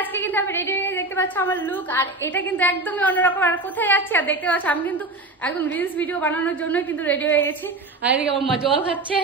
আজকে কিন্তু আমি রেডি হয়ে দেখতে পাচ্ছ আমার লুক, আর এটা কিন্তু একদমই অন্যরকম। আর কোথায় যাচ্ছি আর দেখতে পাচ্ছ আমি কিন্তু একদম রিলস ভিডিও বানানোর জন্যই কিন্তু রেডি হয়ে গেছি। আর এদিকে আমার মা জল খাচ্ছে।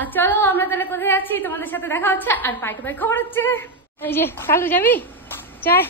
আর চলো আমরা তাহলে কোথায় যাচ্ছি তোমাদের সাথে দেখা হচ্ছে। আর পাই টু পাই খবর হচ্ছে। এই যে কালু যাবি চাই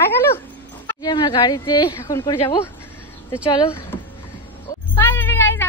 আয় কালু, যে আমরা গাড়িতে এখন করে যাব। তো চলো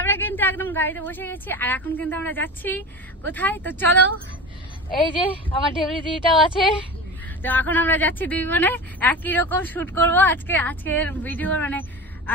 আমরা কিন্তু একদম গাড়িতে বসে গেছি। আর এখন কিন্তু আমরা যাচ্ছি কোথায়, তো চলো। এই যে আমার ঢেবলি দিদিটাও আছে। তো এখন আমরা যাচ্ছি দুই বোনে একই রকম শুট করব আজকের ভিডিও। মানে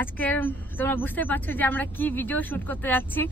আজকের তোমরা বুঝতে পারছো যে আমরা কি ভিডিও শুট করতে যাচ্ছি।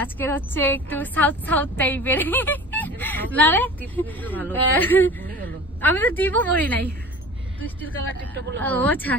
আজকের হচ্ছে একটু সাউথ টাইপের না রে, আমি তো টিপও পড়ি নাই। আচ্ছা,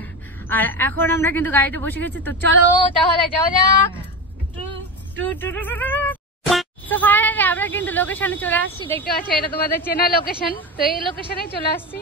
আর এখন আমরা কিন্তু গাড়িতে বসে গেছি। তো চলো তাহলে যাওয়া যাক। তো ফাইনালি আমরা কিন্তু লোকেশনে চলে আসছি, দেখতে পাচ্ছি এটা তোমাদের চেনা লোকেশন। তো এই লোকেশনে চলে আসছি,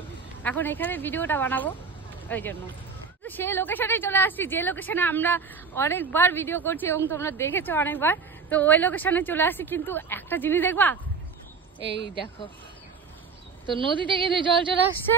এখন এখানে ভিডিওটা বানাবো ওই জন্য। তো সেই লোকেশনে চলে আসছি যে লোকেশনে আমরা অনেকবার ভিডিও করছি এবং তোমরা দেখেছো অনেকবার। তো ওই লোকেশনে চলে আসছি, কিন্তু একটা জিনিস দেখবা, এই দেখো তো নদীতে কিন্তু জল চলে আসছে,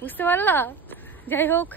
বুঝতে পারলা? যাই হোক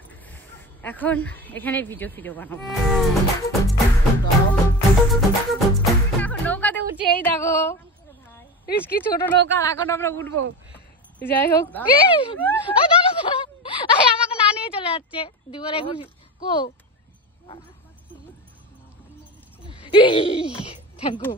এখন এখানে ভিডিও বানাবো। এখন নৌকাতে উঠছি, এই দেখো কি ছোট নৌকা, এখন আমরা উঠবো। যাই হোক আমাকে না নিয়ে চলে যাচ্ছে দুবারে কো। Thank you.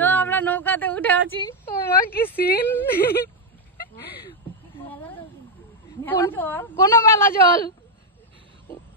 তো আমরা নৌকাতে উঠে আছি, তোমার কি সিন। কোন মেলা জল,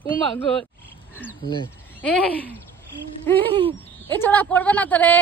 উমা গো এ চোরা পড়বে না তো রে।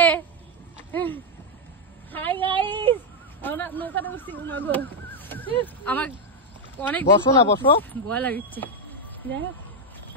হাই গাইস, আমরা নৌকাতে উঠছি। উমা গো আমার অনেক বসো ভয় লাগছে। যাই হোক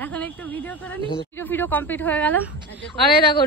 এখন একটু ভিডিও করে নি, ভিডিও কমপ্লিট হয়ে গেল। আরে দেখো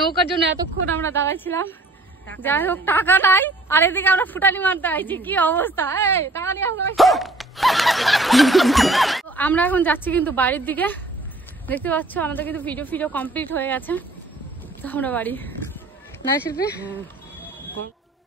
নৌকার জন্য এতক্ষণ আমরা দাঁড়াইছিলাম। যাই হোক টাকা নাই, আর এদিকে আমরা ফুটানি মারতে আইছি, কি অবস্থা। এই টাকা নিয়ে আমরা এখন যাচ্ছি কিন্তু বাড়ির দিকে, দেখতে পাচ্ছ আমাদের কিন্তু ভিডিও কমপ্লিট হয়ে গেছে। তো আমরা বাড়ি না শিল্পী।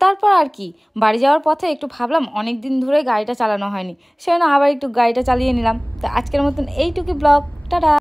তারপর আর কি বাড়ি যাওয়ার পথে একটু ভাবলাম অনেক দিন ধরে গাড়িটা চালানো হয়নি, সেজন্য আবার একটু গাড়িটা চালিয়ে নিলাম। তো আজকের মতন এইটুকু ব্লগ, টাটা।